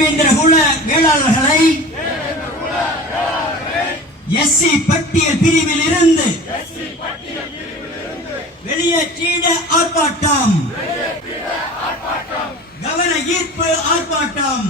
தேவேந்திர குல வேளாளர்களை எஸ்சி பட்டியல் பிரிவில் இருந்து வெளியேற்றிட ஆர்ப்பாட்டம், கவன ஈர்ப்பு ஆர்ப்பாட்டம்.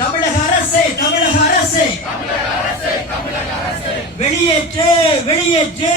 தமிழக அரசே, தமிழக அரசே, வெளியேற்று, வெளியேற்று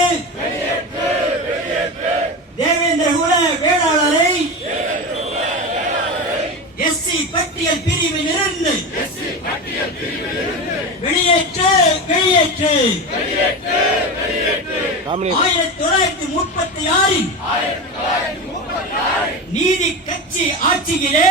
தேவேந்திர குல வேளாளரை எஸ்சி பட்டியல் பிரிவில் இருந்து வெளியேற்று, வெளியேற்று. 1936 நீதி கட்சி ஆட்சியிலே,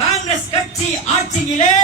காங்கிரஸ் கட்சி ஆட்சியிலே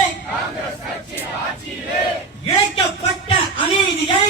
இழைக்கப்பட்ட அநீதியை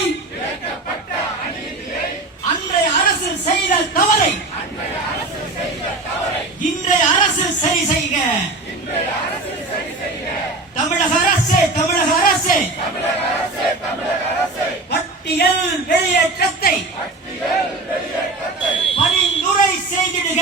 அன்றைய அரசு செய்த தவறை இன்றைய அரசு சரி செய்க. தமிழக அரசே, தமிழக அரசே, பட்டியல் வெளியேற்றத்தை பரிந்துரை செய்திடுக.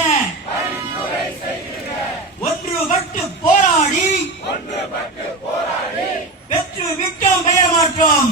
ஒன்றுபட்டு போராடி பெற்று விட்டோம் பெயர் மாற்றம்,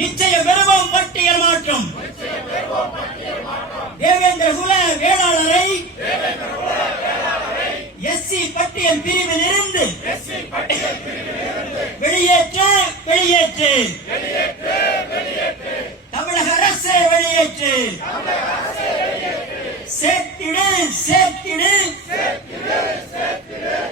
நிச்சயம் பெறுவோம் பட்டியல் மாற்றம். தேவேந்திர குல வேளாளரை எஸ்சி பட்டியல் பிரிவில் இருந்து வெளியேற்று, வெளியேற்று. தமிழக அரசே வெளியேற்று. சேர்த்திடு, சேர்த்திடு.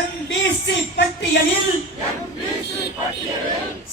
எம்பிசி பட்டியலில்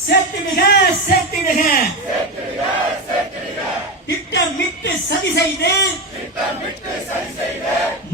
சேர்த்திடுக, சேர்த்திடுக. திட்டமிட்டு சதி செய்து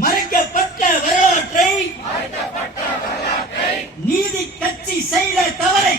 மறைக்கப்பட்ட வரலாற்றை நீதி கட்சி செய்த தவறை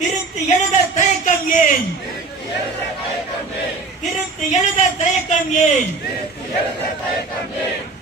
திருத்தி எழுத தயக்கம் ஏன்? திருத்தி எழுத தயக்கம் ஏன்?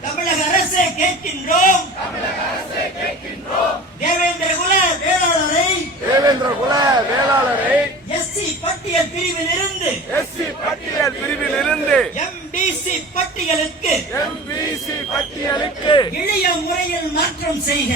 தமிழக அரசே கேட்கின்றோம், தேவேந்திர குல வேளாளரை எஸ்சி பட்டியல் பிரிவில் இருந்து எம்பிசி பட்டியலுக்கு எளிய முறையில் மாற்றம் செய்க.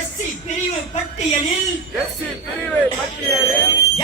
எஸ்சி பிரிவு பட்டியலில்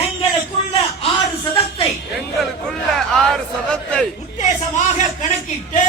எங்களுக்குள்ள 6% உத்தேசமாக கணக்கிட்டு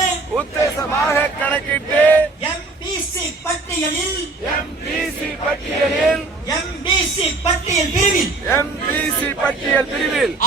எம்பிசி பட்டியலில் எம்பிசி பட்டியல் பிரிவில்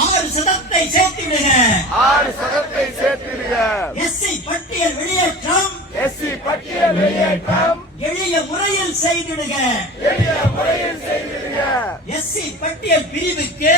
6% சேர்த்திடுக. எஸ்சி பட்டியல் வெளியேற்றம் எளிய முறையில் செய்திடுக. எஸ்சி பட்டியல் பிரிவுக்கு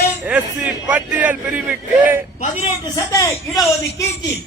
18% இடஒதுக்கீட்டில்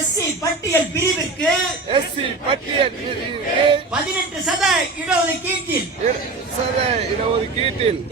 எஸ்சி பட்டியல் பிரிவுக்கு 18% இடஒதுக்கீட்டில்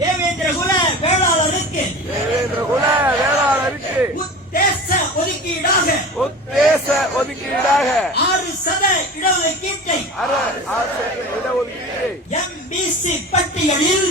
தேவேந்திர குல வேளாளருக்கு உத்தேச ஒதுக்கீடாக 6% இடஒதுக்கீட்டை எம்பிசி பட்டியலில்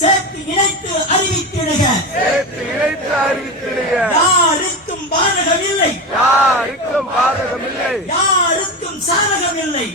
சேர்த்து இணைத்து அறிவித்திடுக. யாருக்கும் பாதகமில்லை, யாருக்கும் சாதகமில்லை.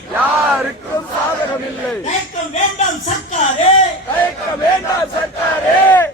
தயக்கம் வேண்டாம் சர்க்காரே,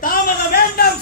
தாமதம் வேண்டாம்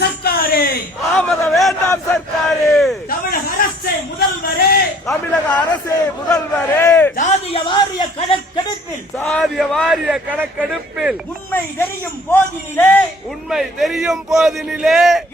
சர்க்காரே. தமிழக அரசே முதல்வரே, சாதிய வாரிய கணக்கெடுப்பில் உண்மை தெரியும் போதினிலே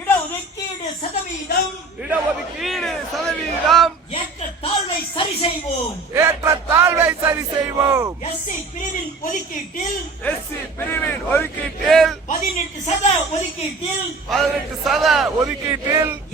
இடஒதுக்கீடு சதவீதம் ஏற்றத்தாழ்வை சரி செய்வோம். எஸ்சி பிரிவின் ஒதுக்கீட்டில் 18% ஒதுக்கீட்டில்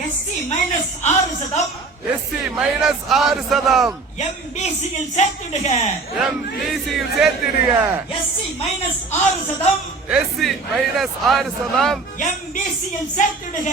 எஸ்சி -6% எம்பிசியில் சேர்த்திடுக. எஸ்சி -6% எம்பிசியில் சேர்த்திடுக.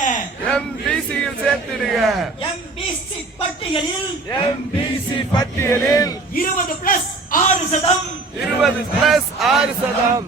எம்பிசி பட்டியலில் 20+6% 20+6%.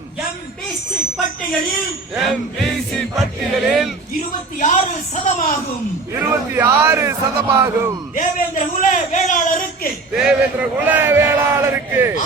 MBC பட்டியலில் 26%. 26%. தேவேந்திர குல வேளாளருக்கு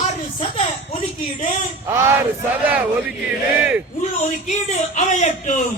6% ஒதுக்கீடு. 6% ஒதுக்கீடு. உள் ஒதுக்கீடு அமையட்டும்.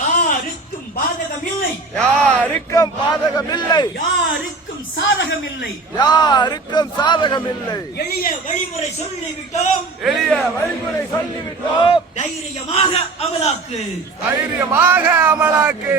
யாருக்கும் பாதகமில்லை. யாருக்கும் சாதகமில்லை. எளிய வழிமுறை சொல்லிவிட்டோம். தைரியமாக அமலாக்கு.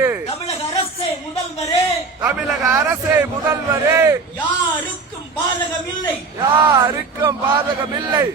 தமிழக அரசே முதல்வரே. யாருக்கும் பாதகமில்லை.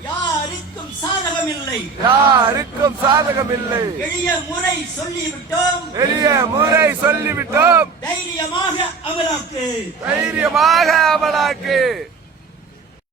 யாருக்கும் சாதகமில்லை. எளிய முறை சொல்லிவிட்டோம். தைரியமாக அமலாக்கு.